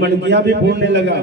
मटकियां भी फोड़ने लगा।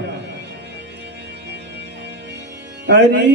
अरे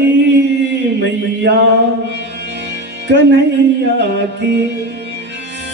मैया कन्हैया की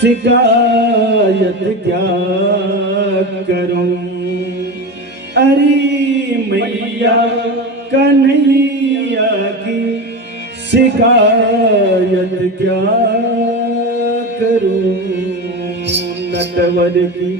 शिकायत क्या करूं, अरे मैया कन्हैया की शिकायत क्या करूं। नटवर की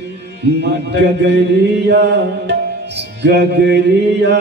गगरिया गगरिया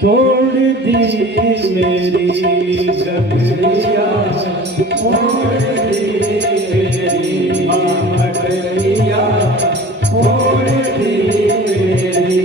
छोड़ दी मेरी गगरिया छोड़ दी मेरी गगरिया छोड़ दी मेरी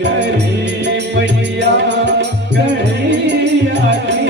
गरीब मैया कन्हैया की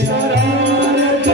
शरारत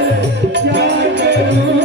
क्या करूं।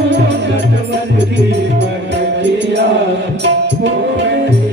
नटवर की गगरिया छोड़ दी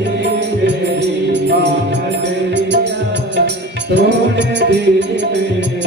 मेरी गगरिया छोड़ दी मेरी।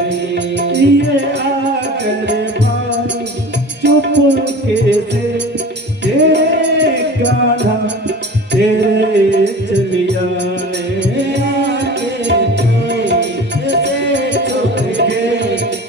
ये आकर पाई चुपके से तेरे कान्हा तेरे चलिया ने आके जैसे चुपके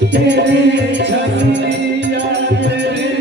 तेरे छलिया तेरे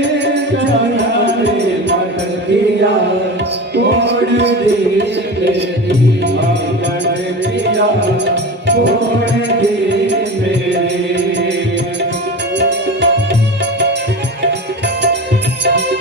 कान्हा ने मटकिया तोड़ दी मेरी गगरिया छोड़ दी मेरी।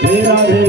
मेरा रे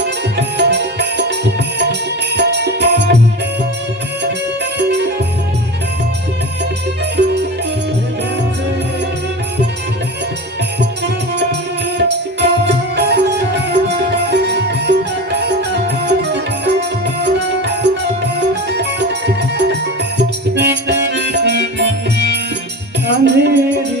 अंधेरी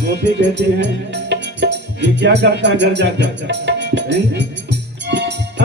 गोपी कहते हैं ये क्या करता घर जाकर।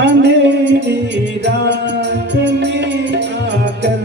अंधेरी रात में आकर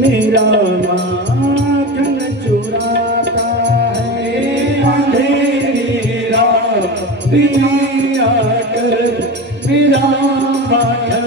मेरा माखन चुराता है। अंधेरी रात में आकर मेरा माखन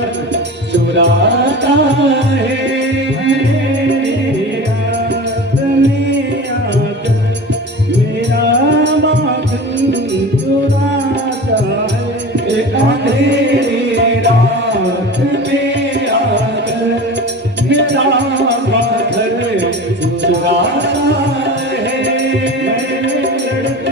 चुराता है।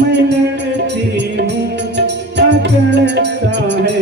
मैं लड़ती हूँ अकड़ता है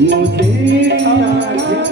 मुझे आँखें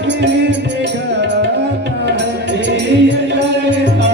दिखाता है। ये लड़ता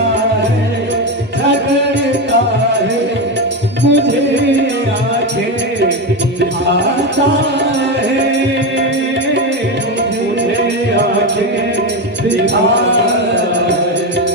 है झगड़ता है मुझे आँखें दिखाता है। मुझे आँखें दिखाता है।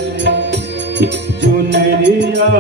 चुनरिया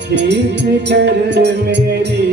खींच कर मेरी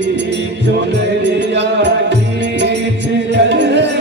चुनरिया खींच कर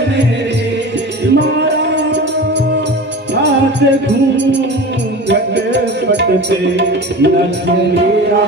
मेरी मारा हाथ घूंघट पट पे नथुनिया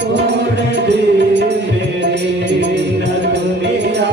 तोड़ दे मेरी नथुनिया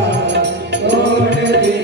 तोड़ दे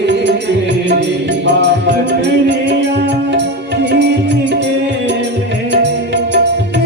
मेरी बाबरिया खींच के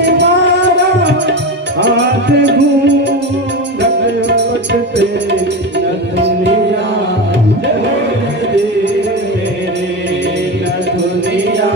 हाथ घूंघट पे नथुनिया तोड़ दे मेरे नथुनिया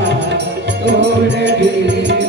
तोड़ दे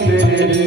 मेरे।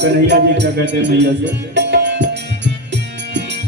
कन्हैया जी क्या कहते हैं मैया से,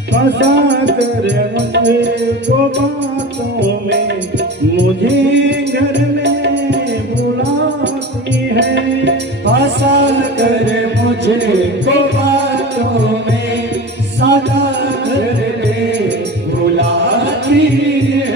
फंसा कर मुझको बातों में, मुझे घर में बुलाती है। फंसा कर मुझे को बातों में, सदा घर में बुलाती है।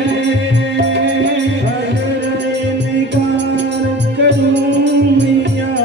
अगर इनकार करूं मियां,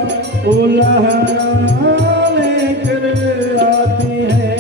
बुलाने कर आती है।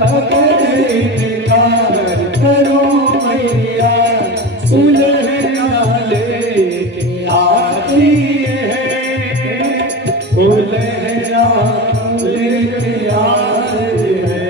अगर इनकार करो मैया, सुलह लेके आती है। सुलह लेके आती है।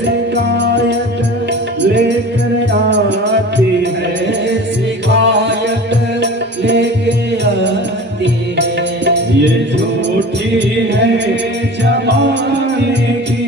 शिकायत लेकर आती है। शिकायत लेके आती है। ये झूठी है जमाने की,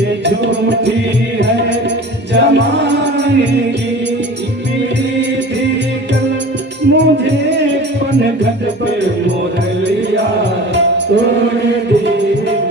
ये झूठी है जमाने की। थी कल मुझे पनघट पर मोह लिया, तोड़ दी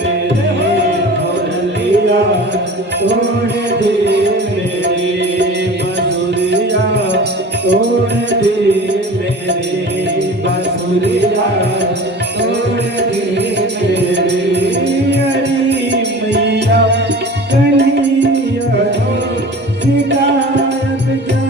मेरे मोह लिया, तोड़ दी मेरी बसुरिया, तोड़ दी मेरी बसुरिया, तोड़ दी मेरी अरी मैया कन्हैया। शिकायत क्या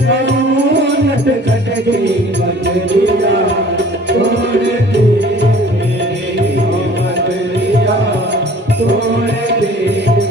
करूं नटखट की बदलिया, तोड़ दी मेरी बदलिया, तोड़ दी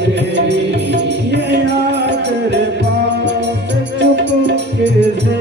मेरी। ये आकर पास चुपके से,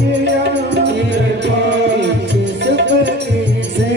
ये आकर पास चुपके से,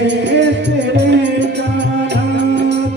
तेरे गाना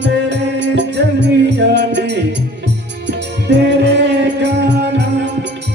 तेरे चलिया ने, तेरे गाना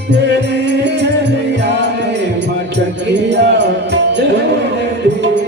तेरे चलिया ने मटकिया जोड़ दी